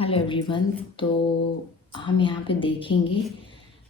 Hello everyone. तो हम यहाँ पे देखेंगे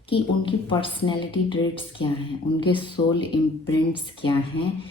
कि उनकी पर्सनैलिटी ट्रेट्स क्या हैं, उनके सोल इम्प्रिंट्स क्या हैं,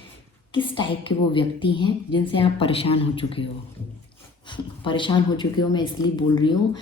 किस टाइप के वो व्यक्ति हैं जिनसे आप परेशान हो चुके हो। परेशान हो चुके हो मैं इसलिए बोल रही हूँ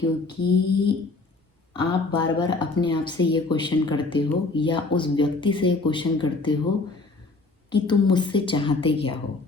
क्योंकि आप बार बार अपने आप से ये क्वेश्चन करते हो या उस व्यक्ति से ये क्वेश्चन करते हो कि तुम मुझसे चाहते क्या हो।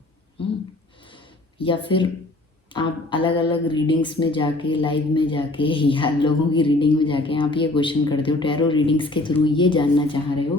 या फिर आप अलग अलग रीडिंग्स में जाके, लाइव में जाके या लोगों की रीडिंग में जाके आप ये क्वेश्चन करते हो, टैरो रीडिंग्स के थ्रू ये जानना चाह रहे हो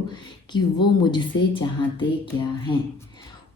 कि वो मुझसे चाहते क्या हैं।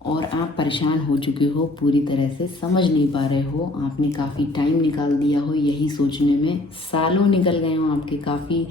और आप परेशान हो चुके हो, पूरी तरह से समझ नहीं पा रहे हो। आपने काफ़ी टाइम निकाल दिया हो यही सोचने में, सालों निकल गए हो आपके, काफ़ी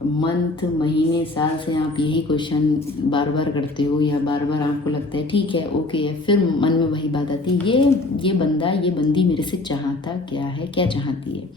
मंथ, महीने, साल से आप यही क्वेश्चन बार बार करते हो या बार बार आपको लगता है ठीक है, ओके है, फिर मन में वही बात आती है ये बंदा, ये बंदी मेरे से चाहता क्या है, क्या चाहती है।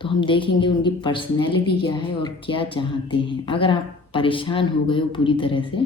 तो हम देखेंगे उनकी पर्सनैलिटी क्या है और क्या चाहते हैं। अगर आप परेशान हो गए हो पूरी तरह से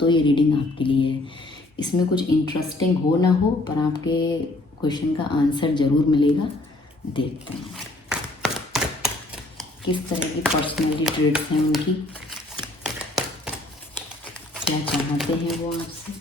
तो ये रीडिंग आपके लिए है। इसमें कुछ इंटरेस्टिंग हो ना हो पर आपके क्वेश्चन का आंसर ज़रूर मिलेगा। देखते हैं किस तरह की पर्सनैलिटी ट्रेट्स हैं उनकी, क्या चाहते हैं वो आपसे।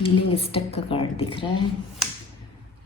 हीलिंग स्टक का कार्ड दिख रहा है,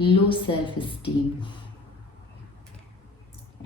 low self esteem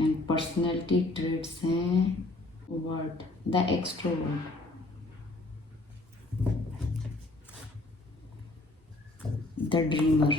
and personality traits हैं word the extrovert, the dreamer.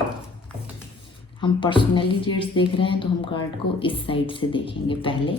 हम पर्सनैलिटी ट्रेट्स देख रहे हैं तो हम कार्ड को इस साइड से देखेंगे। पहले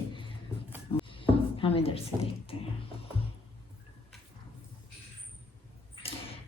हम इधर से देखते हैं।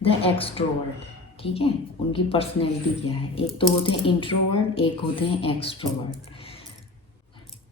द एक्सट्रोवर्ट, ठीक है, उनकी पर्सनैलिटी क्या है। एक तो होते हैं इंट्रोवर्ट, एक होते हैं एक्सट्रोवर्ट।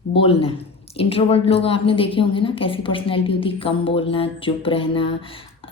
बोलना, इंट्रोवर्ट लोग आपने देखे होंगे ना, कैसी पर्सनैलिटी होती है, कम बोलना, चुप रहना,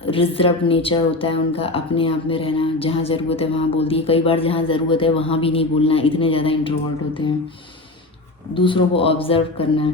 रिजर्व नेचर होता है उनका, अपने आप में रहना, जहाँ ज़रूरत है वहाँ बोल दी, कई बार जहाँ ज़रूरत है वहाँ भी नहीं बोलना, इतने ज़्यादा इंट्रोवर्ट होते हैं। दूसरों को ऑब्जर्व करना।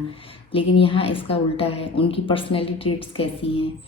लेकिन यहाँ इसका उल्टा है, उनकी पर्सनैलिटी ट्रेट्स कैसी हैं,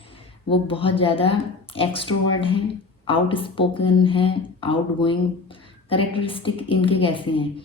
वो बहुत ज़्यादा एक्सट्रोवर्ट हैं, आउट स्पोकन हैं, आउट गोइंग। करेक्टरिस्टिक इनके कैसे हैं,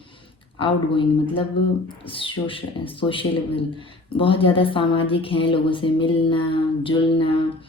आउट गोइंग मतलब सोशलेबल, बहुत ज़्यादा सामाजिक हैं, लोगों से मिलना जुलना,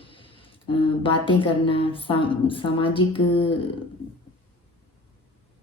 बातें करना, सामाजिक,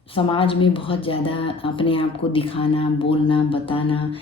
समाज में बहुत ज़्यादा अपने आप को दिखाना, बोलना, बताना,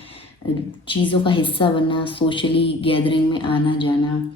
चीज़ों का हिस्सा बनना, सोशली गैदरिंग में आना जाना,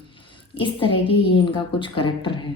इस तरह के ये इनका कुछ करैक्टर है।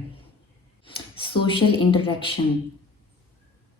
सोशल इंटरेक्शन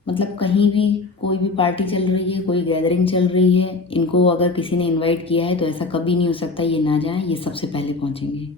मतलब कहीं भी कोई भी पार्टी चल रही है, कोई गैदरिंग चल रही है, इनको अगर किसी ने इनवाइट किया है तो ऐसा कभी नहीं हो सकता ये ना जाएं, ये सबसे पहले पहुंचेंगे।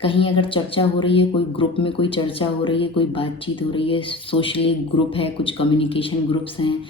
कहीं अगर चर्चा हो रही है, कोई ग्रुप में कोई चर्चा हो रही है, कोई बातचीत हो रही है, सोशली ग्रुप है, कुछ कम्युनिकेशन ग्रुप्स हैं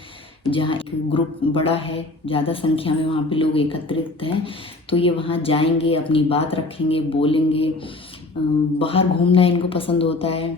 जहाँ एक ग्रुप बड़ा है, ज़्यादा संख्या में वहाँ पे लोग एकत्रित हैं, तो ये वहाँ जाएंगे, अपनी बात रखेंगे, बोलेंगे। बाहर घूमना इनको पसंद होता है,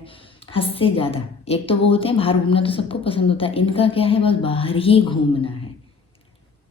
हद से ज़्यादा। एक तो वो होते हैं बाहर घूमना तो सबको पसंद होता है, इनका क्या है, बस बाहर ही घूमना है,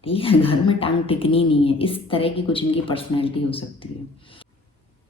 ठीक है, घर में टांग टिकनी नहीं है। इस तरह की कुछ इनकी पर्सनैलिटी हो सकती है।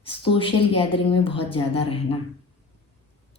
सोशल गैदरिंग में बहुत ज़्यादा रहना,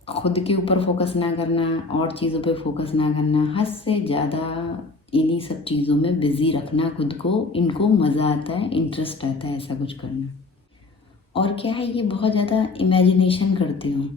खुद के ऊपर फोकस ना करना, और चीज़ों पे फोकस ना करना, हद से ज़्यादा इन्हीं सब चीज़ों में बिज़ी रखना खुद को। इनको मज़ा आता है, इंटरेस्ट आता है ऐसा कुछ करना। और क्या है, ये बहुत ज़्यादा इमेजिनेशन करते हो।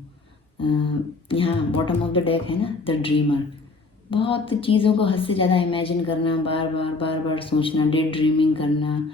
यहाँ बॉटम ऑफ द डेक है ना, द ड्रीमर। बहुत चीज़ों को हद से ज़्यादा इमेजिन करना, बार बार बार बार सोचना, डे ड्रीमिंग करना,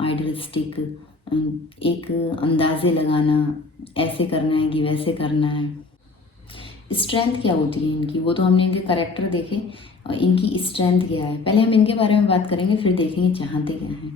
आइडियलिस्टिक, एक अंदाज़े लगाना, ऐसे करना है कि वैसे करना है। स्ट्रेंथ क्या होती है इनकी, वो तो हमने इनके करेक्टर देखे, और इनकी स्ट्रेंथ क्या है पहले हम इनके बारे में बात करेंगे, फिर देखेंगे चाहते क्या हैं।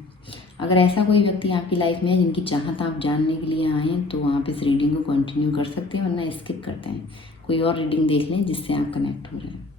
अगर ऐसा कोई व्यक्ति आपकी लाइफ में है जिनकी चाहत आप जानने के लिए आए हैं तो आप इस रीडिंग को कंटिन्यू कर सकते हैं, वरना स्किप करते हैं, कोई और रीडिंग देख लें जिससे आप कनेक्ट हो रहे हैं।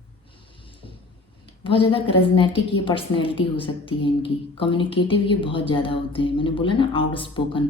बहुत ज़्यादा करिज्मेटिक ये पर्सनैलिटी हो सकती है इनकी, कम्युनिकेटिव ये बहुत ज़्यादा होते हैं, मैंने बोला ना आउट स्पोकन,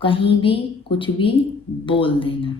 कहीं भी कुछ भी बोल देना।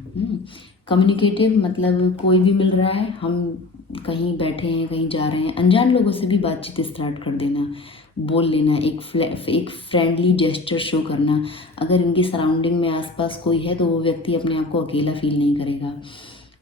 कम्युनिकेटिव मतलब कोई भी मिल रहा है, हम कहीं बैठे हैं, कहीं जा रहे हैं, अनजान लोगों से भी बातचीत स्टार्ट कर देना, बोल लेना, एक फ्रेंडली जेस्चर शो करना। अगर इनकी सराउंडिंग में आसपास कोई है तो वो व्यक्ति अपने आप को अकेला फील नहीं करेगा,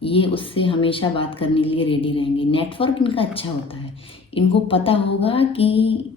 ये उससे हमेशा बात करने के लिए रेडी रहेंगे। नेटवर्क इनका अच्छा होता है, इनको पता होगा कि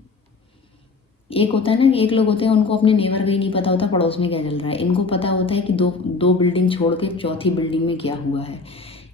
एक होता है ना कि एक लोग होते हैं उनको अपने नेबर का ही नहीं पता होता पड़ोस में क्या चल रहा है, इनको पता होता है कि दो दो बिल्डिंग छोड़ के चौथी बिल्डिंग में क्या हुआ है।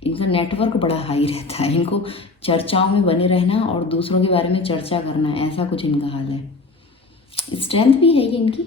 इनका नेटवर्क बड़ा हाई रहता है, इनको चर्चाओं में बने रहना और दूसरों के बारे में चर्चा करना, ऐसा कुछ इनका हाल है। स्ट्रेंथ भी है ये इनकी,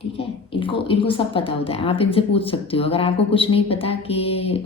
ठीक है। इनको इनको सब पता होता है, आप इनसे पूछ सकते हो अगर आपको कुछ नहीं पता कि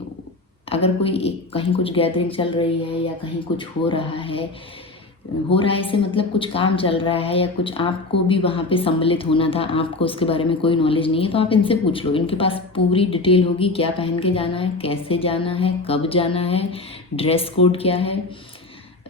अगर कोई कहीं कुछ गैदरिंग चल रही है या कहीं कुछ हो रहा है इससे मतलब कुछ काम चल रहा है या कुछ आपको भी वहाँ पे सम्मिलित होना था, आपको उसके बारे में कोई नॉलेज नहीं है तो आप इनसे पूछ लो। इनके पास पूरी डिटेल होगी, क्या पहन के जाना है, कैसे जाना है, कब जाना है, ड्रेस कोड क्या है।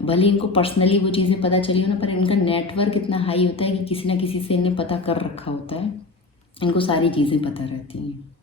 भले इनको पर्सनली वो चीज़ें पता चली हो ना, पर इनका नेटवर्क इतना हाई होता है कि किसी ना किसी से इन्हें पता कर रखा होता है, इनको सारी चीज़ें पता रहती हैं।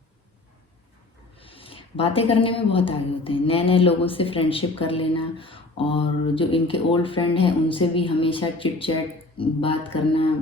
बातें करने में बहुत आगे होते हैं, नए नए लोगों से फ्रेंडशिप कर लेना, और जो इनके ओल्ड फ्रेंड हैं उनसे भी हमेशा चिट चैट बात करना,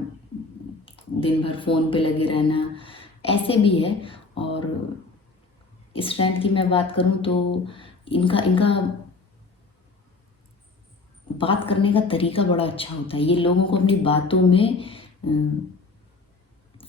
दिन भर फ़ोन पे लगे रहना, ऐसे भी है। और स्ट्रेंथ की मैं बात करूँ तो इनका इनका बात करने का तरीका बड़ा अच्छा होता है, ये लोगों को अपनी बातों में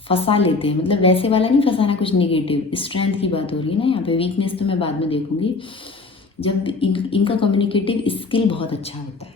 फंसा लेते हैं, मतलब वैसे वाला नहीं फंसाना कुछ निगेटिव। स्ट्रेंथ की बात हो रही है ना यहाँ पे, वीकनेस तो मैं बाद में देखूंगी। जब इनका कम्युनिकेटिव स्किल बहुत अच्छा होता है,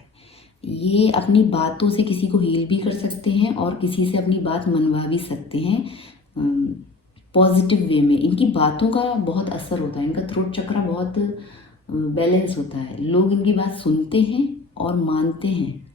ये अपनी बातों से किसी को हील भी कर सकते हैं और किसी से अपनी बात मनवा भी सकते हैं पॉजिटिव वे में। इनकी बातों का बहुत असर होता है, इनका थ्रोट चक्र बहुत बैलेंस होता है, लोग इनकी बात सुनते हैं और मानते हैं,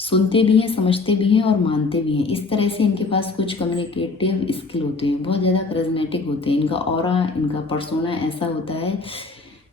सुनते भी हैं, समझते भी हैं और मानते भी हैं। इस तरह से इनके पास कुछ कम्युनिकेटिव स्किल होते हैं, बहुत ज़्यादा करिज्मेटिक होते हैं। इनका ऑरा, इनका पर्सोना ऐसा होता है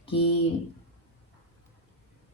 कि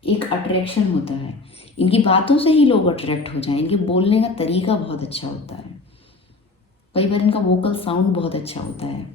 एक अट्रैक्शन होता है, इनकी बातों से ही लोग अट्रैक्ट हो जाएं। इनके बोलने का तरीका बहुत अच्छा होता है, कई बार इनका वोकल साउंड बहुत अच्छा होता है।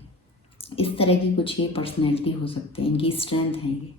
इस तरह की कुछ ये पर्सनैलिटी हो सकते हैं, इनकी स्ट्रेंथ है ये।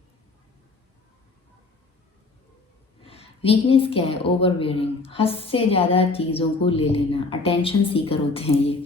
वीकनेस क्या है? ओवरवेयरिंग, हद से ज़्यादा चीज़ों को ले लेना, अटेंशन सीकर होते हैं ये।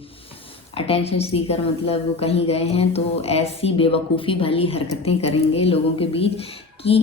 अटेंशन सीकर मतलब कहीं गए हैं तो ऐसी बेवकूफ़ी वाली हरकतें करेंगे लोगों के बीच कि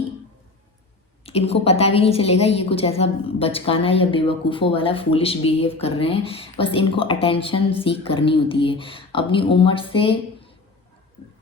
इनको पता भी नहीं चलेगा ये कुछ ऐसा बचकाना या बेवकूफ़ों वाला फूलिश बिहेव कर रहे हैं। बस इनको अटेंशन सीख करनी होती है, अपनी उम्र से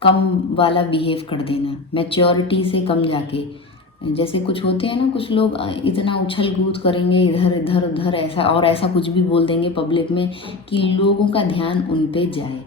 कम वाला बिहेव कर देना, मैच्योरिटी से कम जाके। जैसे कुछ होते हैं ना, कुछ लोग इतना उछल कूद करेंगे इधर इधर उधर, ऐसा और ऐसा कुछ भी बोल देंगे पब्लिक में कि लोगों का ध्यान उन पे जाए।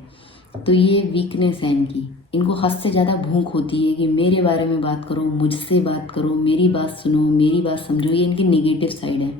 तो ये वीकनेस है इनकी, इनको हद से ज़्यादा भूख होती है कि मेरे बारे में बात करो, मुझसे बात करो, मेरी बात सुनो, मेरी बात समझो। ये इनकी नेगेटिव साइड है,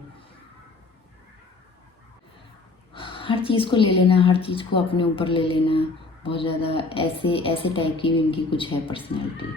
हर चीज़ को ले लेना, हर चीज़ को अपने ऊपर ले लेना, बहुत ज़्यादा ऐसे ऐसे टाइप की भी इनकी कुछ है पर्सनैलिटी।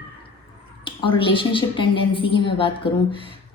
और रिलेशनशिप टेंडेंसी की मैं बात करूं,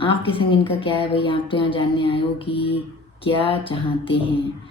आपके संग इनका क्या है भाई, आप तो यहाँ जानने आए हो कि क्या चाहते हैं।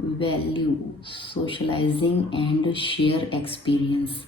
Value, socialising and share experience,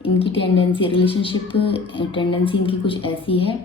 इनकी टेंडेंसी, रिलेशनशिप टेंडेंसी इनकी कुछ ऐसी है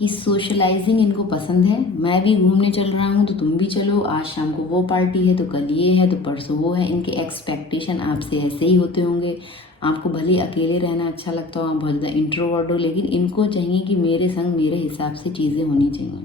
कि सोशलाइजिंग इनको पसंद है। मैं भी घूमने चल रहा हूँ तो तुम भी चलो, आज शाम को वो पार्टी है तो कल ये है तो परसों वो है। इनके एक्सपेक्टेशन आपसे ऐसे ही होते होंगे। आपको भले अकेले रहना अच्छा लगता हो, आप बहुत ज़्यादा इंट्रोवर्ट हो, लेकिन इनको चाहिए कि मेरे संग मेरे हिसाब से चीज़ें होनी चाहिए।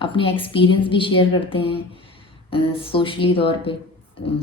अपने एक्सपीरियंस भी शेयर करते हैं सोशली तौर पे,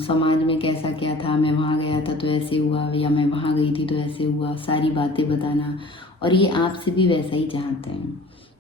समाज में कैसा क्या था, मैं वहाँ गया था तो ऐसे हुआ, या मैं वहाँ गई थी तो ऐसे हुआ, सारी बातें बताना। और ये आपसे भी वैसा ही चाहते हैं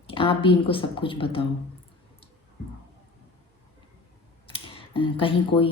कि आप भी इनको सब कुछ बताओ। कहीं कोई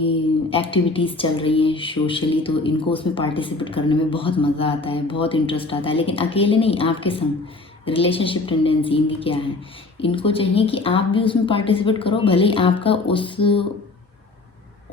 एक्टिविटीज़ चल रही हैं सोशली तो इनको उसमें पार्टिसिपेट करने में बहुत मज़ा आता है, बहुत इंटरेस्ट आता है, लेकिन अकेले नहीं, आपके संग। रिलेशनशिप टेंडेंसी इनकी क्या है, इनको चाहिए कि आप भी उसमें पार्टिसिपेट करो, भले ही आपका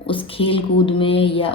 उस खेल कूद में या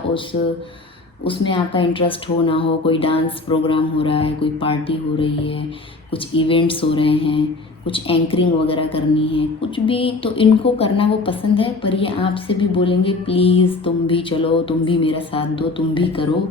उसमें आपका इंटरेस्ट हो ना हो। कोई डांस प्रोग्राम हो रहा है, कोई पार्टी हो रही है, कुछ इवेंट्स हो रहे हैं, कुछ एंकरिंग वगैरह करनी है, कुछ भी तो इनको करना वो पसंद है। पर ये आपसे भी बोलेंगे प्लीज़ तुम भी चलो, तुम भी मेरा साथ दो, तुम भी करो।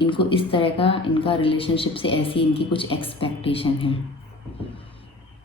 इनको इस तरह का, इनका रिलेशनशिप से ऐसी इनकी कुछ एक्सपेक्टेशन है,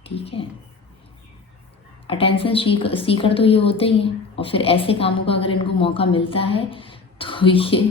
ठीक है। अटेंशन सीकर तो ये होते ही हैं, और फिर ऐसे कामों का अगर इनको मौका मिलता है तो ये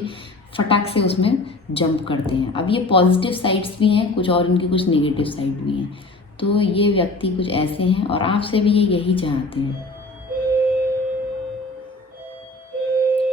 फटाक से उसमें जंप करते हैं। अब ये पॉजिटिव साइड्स भी हैं कुछ, और इनकी कुछ नेगेटिव साइड भी हैं। तो ये व्यक्ति कुछ ऐसे हैं और आपसे भी ये यही चाहते हैं।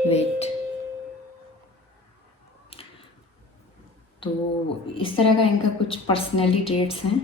वेट, तो इस तरह का इनका कुछ पर्सनैलिटी ट्रेट्स हैं।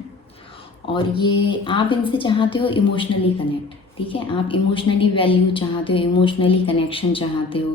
और ये आप इनसे चाहते हो इमोशनली कनेक्ट, ठीक है, आप इमोशनली वैल्यू चाहते हो, इमोशनली कनेक्शन चाहते हो,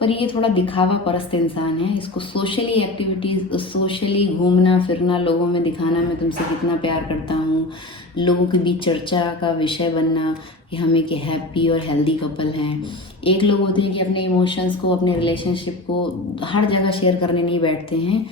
पर ये थोड़ा दिखावा परस्त इंसान है। इसको सोशली एक्टिविटीज़, सोशली घूमना फिरना, लोगों में दिखाना मैं तुमसे कितना प्यार करता हूँ, लोगों के बीच चर्चा का विषय बनना कि हम एक हैप्पी और हेल्दी कपल हैं। एक लोग होते हैं कि अपने इमोशंस को, अपने रिलेशनशिप को हर जगह शेयर करने नहीं बैठते हैं।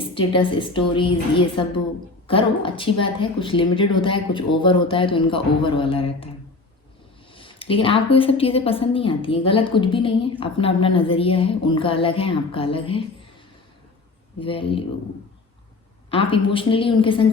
स्टेटस स्टोरीज ये सब करो, अच्छी बात है, कुछ लिमिटेड होता है, कुछ ओवर होता है, तो इनका ओवर वाला रहता है। लेकिन आपको ये सब चीज़ें पसंद नहीं आती हैं, गलत कुछ भी नहीं है, अपना अपना नज़रिया है, उनका अलग है, आपका अलग है। वैल्यू, आप इमोशनली उनके संग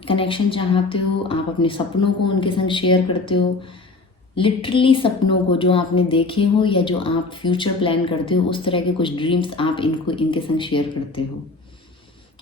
कनेक्शन चाहते हो, आप अपने सपनों को उनके संग शेयर करते हो, लिटरली सपनों को जो आपने देखे हो या जो आप फ्यूचर प्लान करते हो, उस तरह के कुछ ड्रीम्स आप इनके संग शेयर करते हो।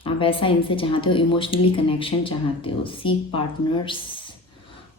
आप ऐसा इनसे चाहते हो, इमोशनली कनेक्शन चाहते हो। Seek partners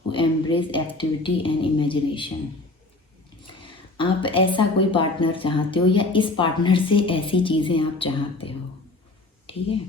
who embrace activity and imagination, आप ऐसा कोई पार्टनर चाहते हो या इस पार्टनर से ऐसी चीज़ें आप चाहते हो, ठीक है,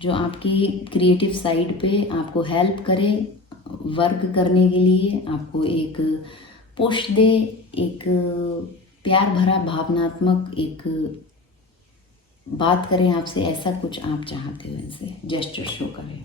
जो आपकी क्रिएटिव साइड पे आपको हेल्प करे वर्क करने के लिए, आपको एक पुश दे, एक प्यार भरा भावनात्मक एक बात करें आपसे, ऐसा कुछ आप चाहते हो इनसे, जेस्चर शो करें।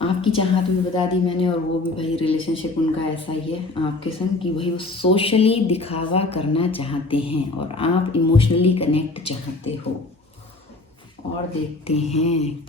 आपकी चाहत भी बता दी मैंने, और वो भी भाई रिलेशनशिप उनका ऐसा ही है आपके संग कि भाई वो सोशली दिखावा करना चाहते हैं और आप इमोशनली कनेक्ट चाहते हो। और देखते हैं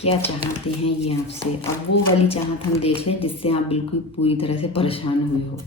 क्या चाहते हैं ये आपसे। अब वो वाली चाहत हम देख लें जिससे आप बिल्कुल पूरी तरह से परेशान हुए हो।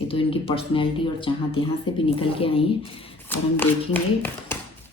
ये तो इनकी पर्सनैलिटी और चाहत यहाँ से भी निकल के आई है, और हम देखेंगे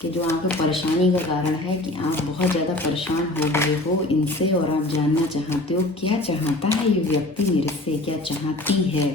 कि जो आपको परेशानी का कारण है कि आप बहुत ज़्यादा परेशान हो गए हो इनसे, और आप जानना चाहते हो क्या चाहता है ये व्यक्ति मेरे से, क्या चाहती है।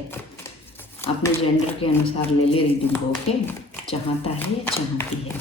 अपने जेंडर के अनुसार ले ले रीडिंग को, ओके, चाहता है या चाहती है।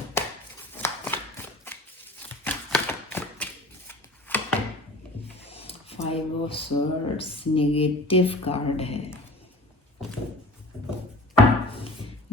Five of swords negative card है।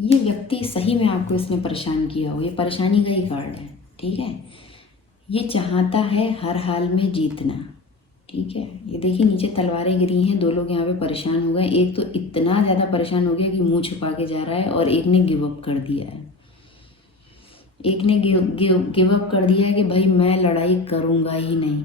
ये व्यक्ति सही में आपको इसने परेशान किया हो, ये परेशानी का ही कार्ड है, ठीक है। ये चाहता है हर हाल में जीतना, ठीक है। ये देखिए नीचे तलवारें गिरी हैं, दो लोग यहाँ पे परेशान हो गए। एक तो इतना ज़्यादा परेशान हो गया कि मुंह छुपा के जा रहा है, और एक ने गिव अप कर दिया है। एक ने गिव अप कर दिया है कि भाई मैं लड़ाई करूँगा ही नहीं।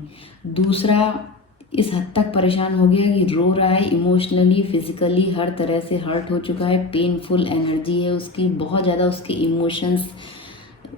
दूसरा इस हद तक परेशान हो गया कि रो रहा है, इमोशनली फिजिकली हर तरह से हर्ट हो चुका है, पेनफुल एनर्जी है उसकी, बहुत ज़्यादा उसके इमोशंस,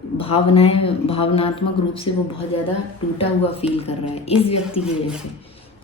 भावनात्मक रूप से वो बहुत ज़्यादा टूटा हुआ फील कर रहा है इस व्यक्ति की वजह से।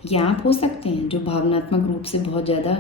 ये आप हो सकते हैं जो भावनात्मक रूप से बहुत ज़्यादा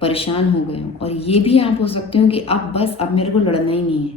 परेशान हो गए हो, और ये भी आप हो सकते हो कि अब मेरे को लड़ना ही नहीं है,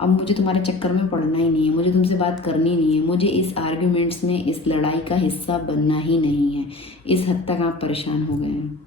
अब मुझे तुम्हारे चक्कर में पड़ना ही नहीं है, मुझे तुमसे बात करनी नहीं है, मुझे इस आर्ग्यूमेंट्स में, इस लड़ाई का हिस्सा बनना ही नहीं है। इस हद तक आप परेशान हो गए हैं।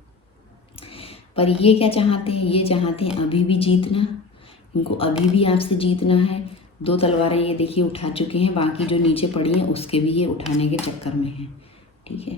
पर ये क्या चाहते हैं, ये चाहते हैं अभी भी जीतना, इनको अभी भी आपसे जीतना है। दो तलवारें ये देखिए उठा चुके हैं, बाकी जो नीचे पड़ी हैं उसके भी ये उठाने के चक्कर में हैं, ठीक है।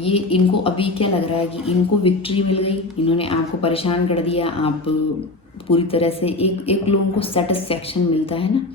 ये इनको अभी क्या लग रहा है कि इनको विक्ट्री मिल गई, इन्होंने आपको परेशान कर दिया, आप पूरी तरह से एक लोगों को सेटिस्फैक्शन मिलता है ना।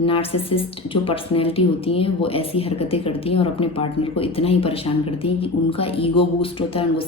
नार्सिसिस्ट जो पर्सनैलिटी होती हैं वो ऐसी हरकतें करती हैं और अपने पार्टनर को इतना ही परेशान करती हैं कि उनका ईगो बूस्ट होता है, उनको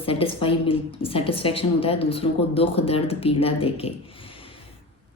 सेटिस्फैक्शन होता है दूसरों को दुख दर्द पीड़ा देके,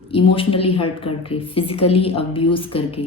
इमोशनली हर्ट करके, फिजिकली अब्यूज़ करके।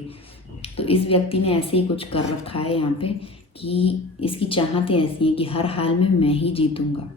तो इस व्यक्ति ने ऐसे ही कुछ कर रखा है यहाँ पे कि इसकी चाहतें ऐसी हैं कि हर हाल में मैं ही जीतूँगा,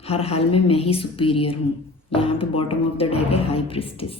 हर हाल में मैं ही सुपीरियर हूँ। यहाँ पे बॉटम ऑफ द डेक है हाई प्रिस्टेस।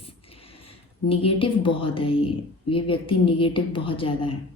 निगेटिव बहुत है ये व्यक्ति निगेटिव बहुत ज़्यादा है।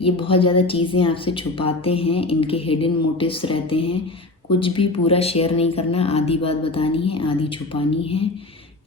ये बहुत ज़्यादा चीज़ें आपसे छुपाते हैं, इनके हिडन मोटिव्स रहते हैं। कुछ भी पूरा शेयर नहीं करना, आधी बात बतानी है, आधी छुपानी है।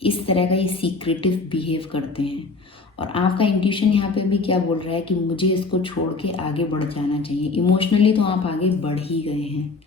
इस तरह का ये सीक्रेटिव बिहेव करते हैं। और आपका इंट्यूशन यहाँ पे भी क्या बोल रहा है कि मुझे इसको छोड़ के आगे बढ़ जाना चाहिए। इमोशनली तो आप आगे बढ़ ही गए हैं।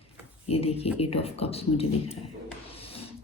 ये देखिए 8 ऑफ कप्स मुझे दिख रहा है।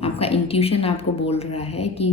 आपका इंट्यूशन आपको बोल रहा है कि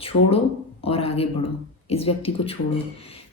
छोड़ो और आगे बढ़ो, इस व्यक्ति को छोड़ो।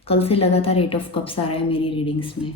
कल से लगातार 8 ऑफ कप्स आ रहा है मेरी रीडिंग्स में,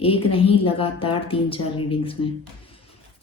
एक नहीं लगातार 3-4 रीडिंग्स में।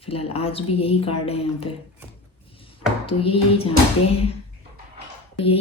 फिलहाल आज भी यही कार्ड है यहाँ पे। तो ये यही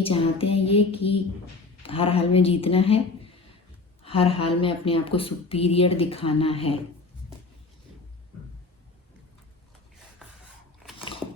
चाहते हैं ये कि हर हाल में जीतना है, हर हाल में अपने आप को सुपीरियर दिखाना है।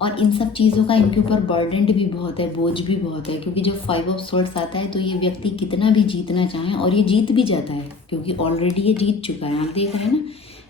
और इन सब चीज़ों का इनके ऊपर बर्डन भी बहुत है, बोझ भी बहुत है, क्योंकि जब 5 ऑफ सोर्ड्स आता है तो ये व्यक्ति कितना भी जीतना चाहे और ये जीत भी जाता है, क्योंकि ऑलरेडी ये जीत चुका है। आप देख रहे हैं ना,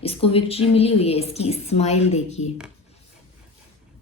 इसको विक्ट्री मिली हुई है। इसकी स्माइल देखिए,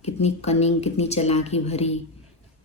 कितनी कनिंग, कितनी चालाकी भरी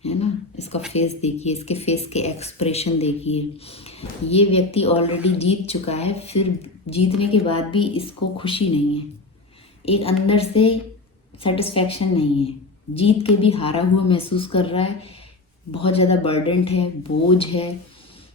है ना। इसका फेस देखिए, इसके फेस के एक्सप्रेशन देखिए। ये व्यक्ति ऑलरेडी जीत चुका है, फिर जीतने के बाद भी इसको खुशी नहीं है, एक अंदर से सेटिस्फैक्शन नहीं है। जीत के भी हारा हुआ महसूस कर रहा है, बहुत ज़्यादा बर्डन्ड है, बोझ है।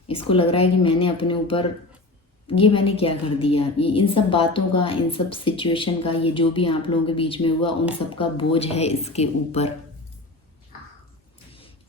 इसको लग रहा है कि मैंने अपने ऊपर ये मैंने क्या कर दिया। ये इन सब बातों का, इन सब सिचुएशन का, ये जो भी आप लोगों के बीच में हुआ, उन सब का बोझ है इसके ऊपर।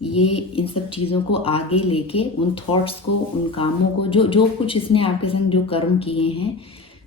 ये इन सब चीज़ों को आगे लेके, उन थॉट्स को, उन कामों को, जो कुछ इसने आपके संग जो कर्म किए हैं,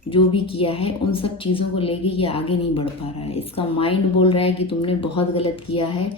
जो भी किया है, उन सब चीज़ों को लेके ये आगे नहीं बढ़ पा रहा है। इसका माइंड बोल रहा है कि तुमने बहुत गलत किया है।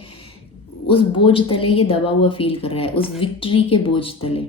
उस बोझ तले ये दबा हुआ फील कर रहा है, उस विक्ट्री के बोझ तले।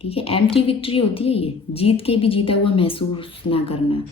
ठीक है, एम्प्टी विक्ट्री होती है ये, जीत के भी जीता हुआ महसूस ना करना,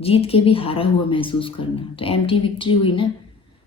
जीत के भी हारा हुआ महसूस करना, तो एम्प्टी विक्ट्री हुई ना।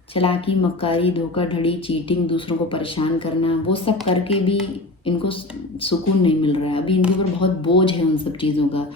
चालाकी, मक्कारी, धोखाधड़ी, चीटिंग, दूसरों को परेशान करना, वो सब करके भी इनको सुकून नहीं मिल रहा है। अभी इनके ऊपर बहुत बोझ है उन सब चीज़ों का।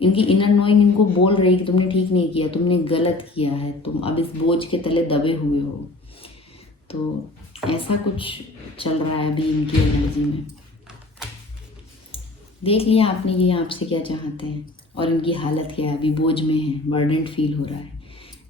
इनकी इनर नोइंग इनको बोल रही है कि तुमने ठीक नहीं किया, तुमने गलत किया है, तुम अब इस बोझ के तले दबे हुए हो। तो ऐसा कुछ चल रहा है अभी इनकी एनर्जी में। देख लिया आपने ये आपसे क्या चाहते हैं और इनकी हालत क्या है। अभी बोझ में है, बर्डन फील हो रहा है।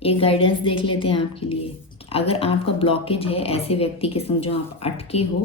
एक गाइडेंस देख लेते हैं आपके लिए। अगर आपका ब्लॉकेज है ऐसे व्यक्ति के संग जो आप अटके हो,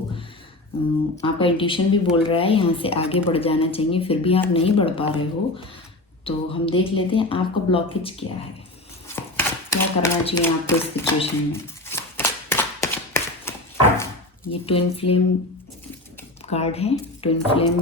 आपका इंट्यूशन भी बोल रहा है यहाँ से आगे बढ़ जाना चाहिए, फिर भी आप नहीं बढ़ पा रहे हो, तो हम देख लेते हैं आपका ब्लॉकेज क्या है, क्या करना चाहिए आपको इस सिचुएशन में। ये ट्विन फ्लेम कार्ड है। ट्विन फ्लेम,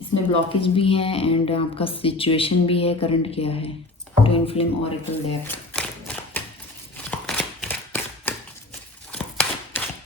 इसमें ब्लॉकेज भी है एंड आपका सिचुएशन भी है, करंट क्या है। Twin flame oracle deck.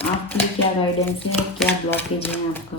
आपके लिए क्या गाइडेंस है, क्या ब्लॉकेज है आपका,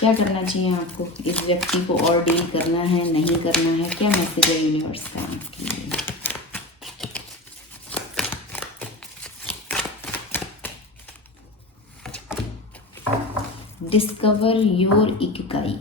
क्या करना चाहिए आपको, इस व्यक्ति को और डील करना है, नहीं करना है, क्या मैसेज है यूनिवर्स का आपके लिए। Discover your ikigai,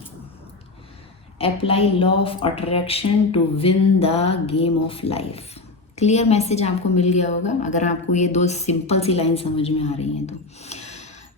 apply law of attraction to win the game of life. Clear message आपको मिल गया होगा अगर आपको ये दो सिंपल सी लाइन समझ में आ रही हैं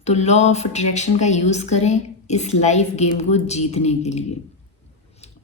तो लॉ ऑफ अट्रैक्शन का यूज़ करें इस लाइफ गेम को जीतने के लिए।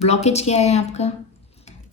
ब्लॉकेज क्या है आपका,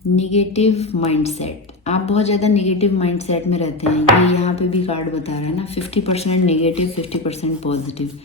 निगेटिव माइंडसेट। आप बहुत ज़्यादा निगेटिव माइंडसेट में रहते हैं, ये यहाँ पे भी कार्ड बता रहा है ना, 50% नेगेटिव 50% पॉजिटिव।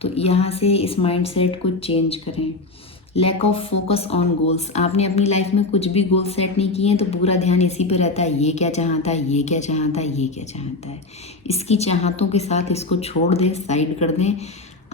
तो यहाँ से इस माइंडसेट को चेंज करें। Lack of focus on goals, आपने अपनी लाइफ में कुछ भी गोल सेट नहीं किए हैं तो पूरा ध्यान इसी पे रहता है, ये क्या चाहता है, ये क्या चाहता है, ये क्या चाहता है। इसकी चाहतों के साथ इसको छोड़ दें, साइड कर दें।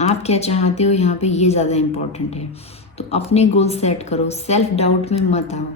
आप क्या चाहते हो यहाँ पे, ये ज़्यादा इम्पॉर्टेंट है। तो अपने गोल सेट करो, सेल्फ डाउट में मत आओ।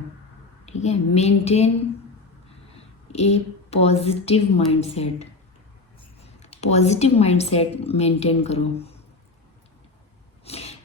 ठीक है, मेंटेन ए positive mindset, positive mindset maintain करो।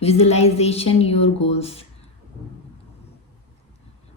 विजुलाइजेशन योर गोल्स,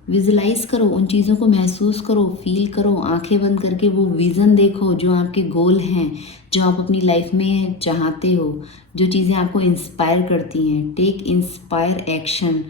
विजुलाइज करो, उन चीज़ों को महसूस करो, फील करो, आंखें बंद करके वो विज़न देखो जो आपके गोल हैं, जो आप अपनी लाइफ में चाहते हो, जो चीज़ें आपको इंस्पायर करती हैं। Take inspire action,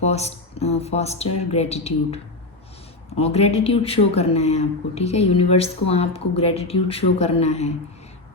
foster gratitude, और ग्रेटिट्यूड शो करना है आपको। ठीक है, यूनिवर्स को आपको ग्रेटिट्यूड शो करना है,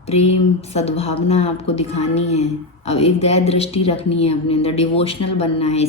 प्रेम, सद्भावना आपको दिखानी है। अब एक दया दृष्टि रखनी है अपने अंदर, डिवोशनल बनना है।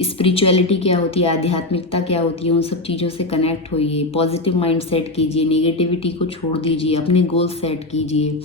स्पिरिचुअलिटी क्या होती है, आध्यात्मिकता क्या होती है, उन सब चीज़ों से कनेक्ट होइए। पॉजिटिव माइंड सेट कीजिए, नेगेटिविटी को छोड़ दीजिए, अपने गोल सेट कीजिए।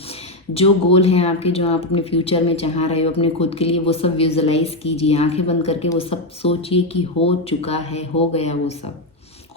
जो गोल हैं आपके, जो आप अपने फ्यूचर में चाह रहे हो अपने खुद के लिए, वो सब विजुअलाइज कीजिए। आंखें बंद करके वो सब सोचिए कि हो चुका है, हो गया, वो सब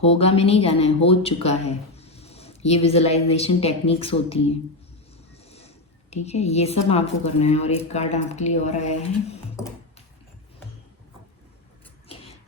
होगा में नहीं जाना है, हो चुका है। ये विजुअलाइजेशन टेक्निक्स होती हैं, ठीक है। ये सब आपको करना है। और एक कार्ड आपके लिए और आया है,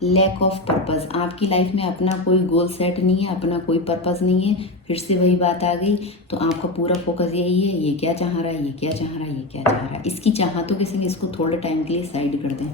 लैक ऑफ पर्पस। आपकी लाइफ में अपना कोई गोल सेट नहीं है, अपना कोई पर्पस नहीं है। फिर से वही बात आ गई। तो आपका पूरा फोकस यही है, ये क्या चाह रहा है, ये क्या चाह रहा है, ये क्या चाह रहा है। इसकी चाहतों के संग इसको थोड़े टाइम के लिए साइड कर दें,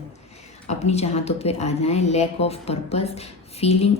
अपनी चाहतों पे आ जाएं। Lack of purpose, feeling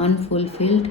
unfulfilled,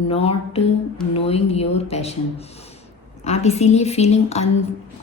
not knowing your passion. आप इसीलिए फीलिंग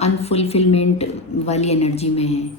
अनफुलफिलमेंट वाली एनर्जी में हैं।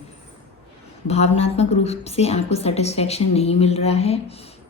भावनात्मक रूप से आपको सेटिस्फैक्शन नहीं मिल रहा है,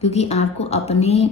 क्योंकि आपको अपने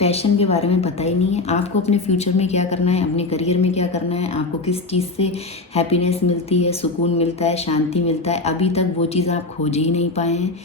पैशन के बारे में पता ही नहीं है। आपको अपने फ्यूचर में क्या करना है, अपने करियर में क्या करना है, आपको किस चीज़ से हैप्पीनेस मिलती है, सुकून मिलता है, शांति मिलता है। अभी तक वो चीज़ आप खोज ही नहीं पाए हैं।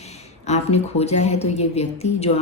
आपने खोजा है तो ये व्यक्ति जो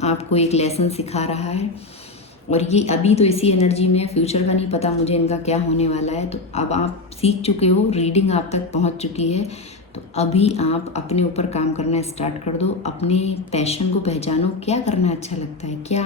आपको एक लेसन सिखा रहा है, और ये अभी तो इसी एनर्जी में है। फ्यूचर का नहीं पता मुझे इनका क्या होने वाला है। तो अब आप सीख चुके हो, रीडिंग आप तक पहुंच चुकी है। तो अभी आप अपने ऊपर काम करना स्टार्ट कर दो। अपने पैशन को पहचानो, क्या करना अच्छा लगता है, क्या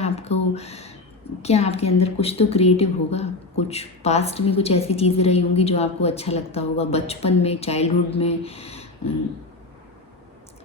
आपके अंदर कुछ तो क्रिएटिव होगा। कुछ पास्ट में कुछ ऐसी चीज़ें रही होंगी जो आपको अच्छा लगता होगा, बचपन में, चाइल्डहुड में,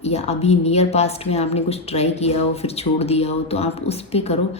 या अभी नियर पास्ट में आपने कुछ ट्राई किया हो फिर छोड़ दिया हो। तो आप उस पे करो,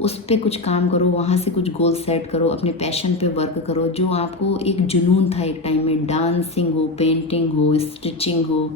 उस पे कुछ काम करो, वहाँ से कुछ गोल सेट करो, अपने पैशन पे वर्क करो। जो आपको एक जुनून था एक टाइम में, डांसिंग हो, पेंटिंग हो, स्टिचिंग हो,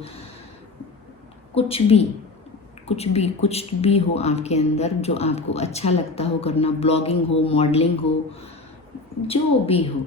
कुछ भी हो आपके अंदर जो आपको अच्छा लगता हो करना, ब्लॉगिंग हो, मॉडलिंग हो, जो भी हो,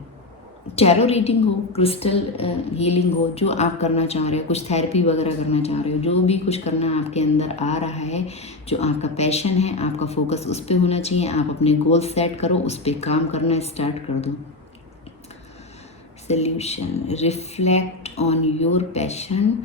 टैरो रीडिंग हो, क्रिस्टल हीलिंग हो, जो आप करना चाह रहे हो, कुछ थेरेपी वगैरह करना चाह रहे हो, जो भी कुछ करना आपके अंदर आ रहा है, जो आपका पैशन है, आपका फोकस उस पर होना चाहिए। आप अपने गोल सेट करो, उस पर काम करना स्टार्ट कर दो। Solution, reflect on your passion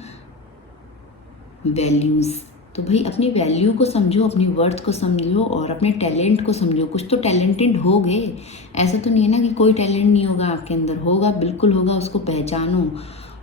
values. तो भाई अपनी वैल्यू को समझो, अपनी वर्थ को समझो, और अपने टैलेंट को समझो। कुछ तो टैलेंटेड हो गए, ऐसा तो नहीं है ना कि कोई टैलेंट नहीं होगा आपके अंदर। होगा, बिल्कुल होगा। उसको पहचानो,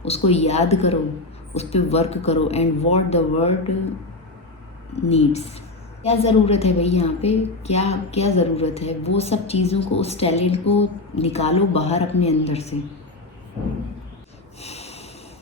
उसको याद करो, उस पर वर्क करो। And what the world needs, क्या ज़रूरत है भाई यहाँ पे, क्या ज़रूरत है, वो सब चीज़ों को, उस टैलेंट को निकालो बाहर अपने अंदर से।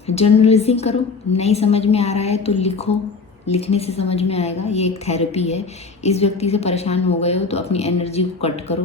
जर्नलिज्म करो, नहीं समझ में आ रहा है तो लिखो, लिखने से समझ में आएगा। ये एक थेरेपी है। इस व्यक्ति से परेशान हो गए हो तो अपनी एनर्जी को कट करो,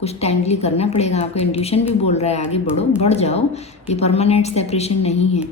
कुछ टाइम के लिए करना पड़ेगा। आपका इंट्यूशन भी बोल रहा है आगे बढ़ो, बढ़ जाओ। ये परमानेंट सेपरेशन नहीं है,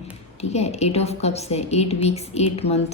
ठीक है। 8 ऑफ कप्स है, 8 वीक्स, 8 मंथ,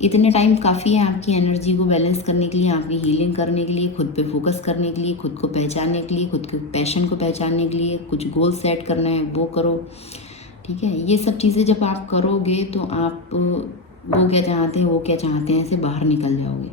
इतने टाइम काफ़ी है आपकी एनर्जी को बैलेंस करने के लिए, आपकी हीलिंग करने के लिए, खुद पे फोकस करने के लिए, खुद को पहचानने के लिए, खुद के पैशन को पहचानने के लिए। कुछ गोल सेट करना है वो करो, ठीक है। ये सब चीज़ें जब आप करोगे तो आप वो क्या चाहते हैं, वो क्या चाहते हैं से बाहर निकल जाओगे।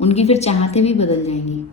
उनकी फिर चाहते भी बदल जाएंगी।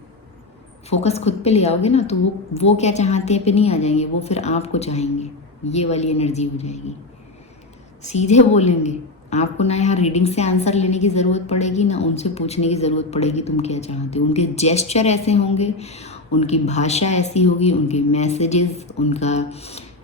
फोकस खुद पे ले आओगे ना, तो वो क्या चाहते हैं पे नहीं आ जाएंगे, वो फिर आपको चाहेंगे। ये वाली एनर्जी हो जाएगी। सीधे बोलेंगे आपको, ना यहाँ रीडिंग से आंसर लेने की ज़रूरत पड़ेगी, ना उनसे पूछने की ज़रूरत पड़ेगी तुम क्या चाहते हो। उनके जेस्चर ऐसे होंगे, उनकी भाषा ऐसी होगी, उनके मैसेजेस, उनका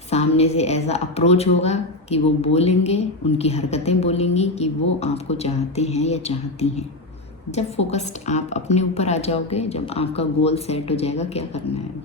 सामने से ऐसा अप्रोच होगा कि वो बोलेंगे, उनकी हरकतें बोलेंगी कि वो आपको चाहते हैं या चाहती हैं। जब फोकस्ड आप अपने ऊपर आ जाओगे, जब आपका गोल सेट हो जाएगा क्या करना है।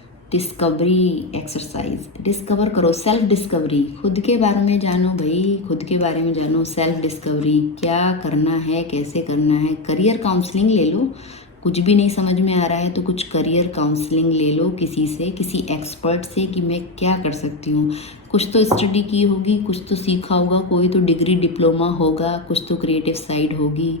डिस्कवरी एक्सरसाइज, डिस्कवर करो, सेल्फ डिस्कवरी, खुद के बारे में जानो भाई, खुद के बारे में जानो। सेल्फ डिस्कवरी, क्या करना है, कैसे करना है। करियर काउंसलिंग ले लो, कुछ भी नहीं समझ में आ रहा है तो कुछ करियर काउंसलिंग ले लो किसी से, किसी एक्सपर्ट से, कि मैं क्या कर सकती हूँ। कुछ तो स्टडी की होगी, कुछ तो सीखा होगा, कोई तो डिग्री डिप्लोमा होगा, कुछ तो क्रिएटिव साइड होगी।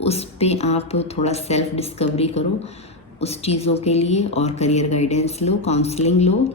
उस पे आप थोड़ा सेल्फ डिस्कवरी करो उस चीज़ों के लिए, और करियर गाइडेंस लो, काउंसलिंग लो।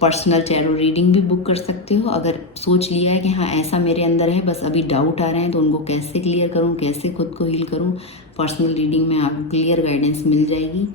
पर्सनल टैरो रीडिंग भी बुक कर सकते हो। अगर सोच लिया है कि हाँ ऐसा मेरे अंदर है, बस अभी डाउट आ रहे हैं तो उनको कैसे क्लियर करूँ, कैसे खुद को हील करूँ, पर्सनल रीडिंग में आपको क्लियर गाइडेंस मिल जाएगी।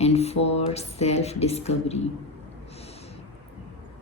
And for self discovery.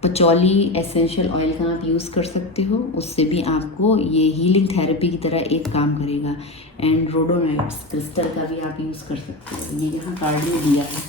Patchouli essential oil का आप यूज़ कर सकते हो, उससे भी आपको ये हीलिंग थेरेपी की तरह एक काम करेगा। एंड रोडोनाइट्स क्रिस्टल का भी आप यूज़ कर सकते हो, ये यहाँ कार्ड में दिया है,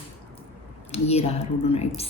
ये रहा रोडोनाइट्स।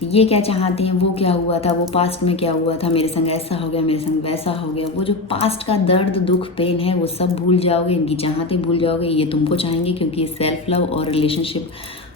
तो ये क्या चाहते हैं, वो क्या हुआ था, वो पास्ट में क्या हुआ था, मेरे संग ऐसा हो गया, मेरे संग वैसा हो गया, वो जो पास्ट का दर्द दुख पेन है वो सब भूल जाओगे, इनकी चाहते भूल जाओगे, ये तुमको चाहेंगे, क्योंकि ये सेल्फ लव और रिलेशनशिप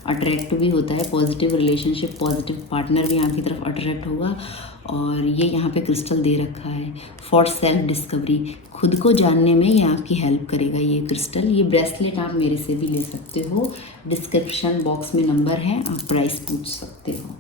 अट्रैक्ट भी होता है, पॉजिटिव रिलेशनशिप, पॉजिटिव पार्टनर भी आपकी तरफ अट्रैक्ट होगा। और ये यहाँ पे क्रिस्टल दे रखा है फॉर सेल्फ डिस्कवरी, खुद को जानने में ये आपकी हेल्प करेगा ये क्रिस्टल। ये ब्रेसलेट आप मेरे से भी ले सकते हो, डिस्क्रिप्शन बॉक्स में नंबर है, आप प्राइस पूछ सकते हो,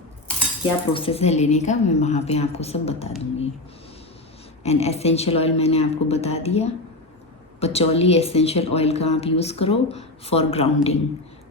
क्या प्रोसेस है लेने का, मैं वहाँ पे आपको सब बता दूँगी। एंड एसेंशियल ऑयल मैंने आपको बता दिया, पचौली एसेंशियल ऑयल का आप यूज़ करो फॉर ग्राउंडिंग,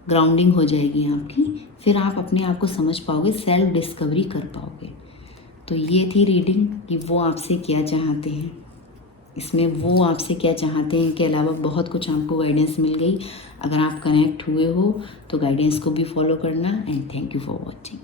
ग्राउंडिंग हो जाएगी आपकी, फिर आप अपने आप को समझ पाओगे, सेल्फ डिस्कवरी कर पाओगे। तो ये थी रीडिंग कि वो आपसे क्या चाहते हैं, इसमें वो आपसे क्या चाहते हैं के अलावा बहुत कुछ आपको गाइडेंस मिल गई। अगर आप कनेक्ट हुए हो तो गाइडेंस को भी फॉलो करना। And thank you for watching.